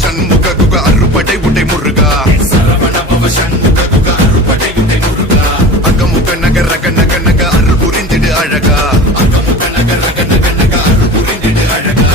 சண்முக குக அறுபடை உடை முருகா சரவண பவ சண்முக குக அறுபடை உடை முருகா அகமுக நக ரக நக நக அருள் புரிந்திடு அழகா அகமுக நக ரக நக நக அருள் புரிந்திடு அழகா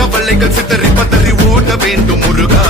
கவலைகள் சித்தறி பத்தறி ஓட வேண்டும் முருகா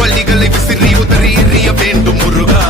பள்ளிகளை விசிறி உதறி எறிய வேண்டும் முருகா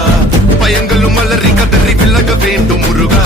பயங்களும் மலரி கதறி விலக வேண்டும் முருகா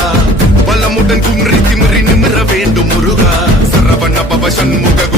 பலமுடன் குன்றி திமிரி நிமிர வேண்டும் முருகா சரவண பவ சண்முக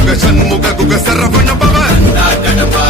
குக சரவண பவ கடப்பா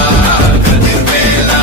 கதிர்வேலா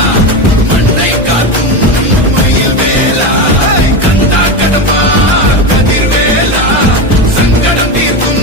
மண்ணை காக்கும் மயில் வேலா கந்தா கடப்பா கதிர்வேலா சங்கடம் தீர்க்கும்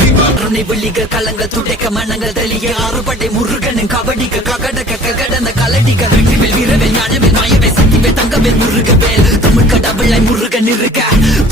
சிவருணை விழிகள் கலங்கள் துடைக்க மனங்கள் தளிய ஆறுபடை முருகனின் கபடிக்க ககடக்க ககடந்த கலடிக்க வெற்றிவேல் வீரவேல் ஞானவேல் மாயவேல் சக்திவேல் தங்கவேல் முருகவேல் தமிழ் கடவுளை முருகன் இருக்க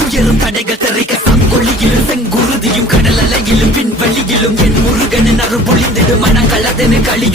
துயரும் தடைகள் தெரிக்க சங்கொழியிலும் செங்குருதியும் கடல் அலையிலும் பின் வழியிலும் என் முருகனின் அருள் பொழிந்திடும் மனங்களதனு களி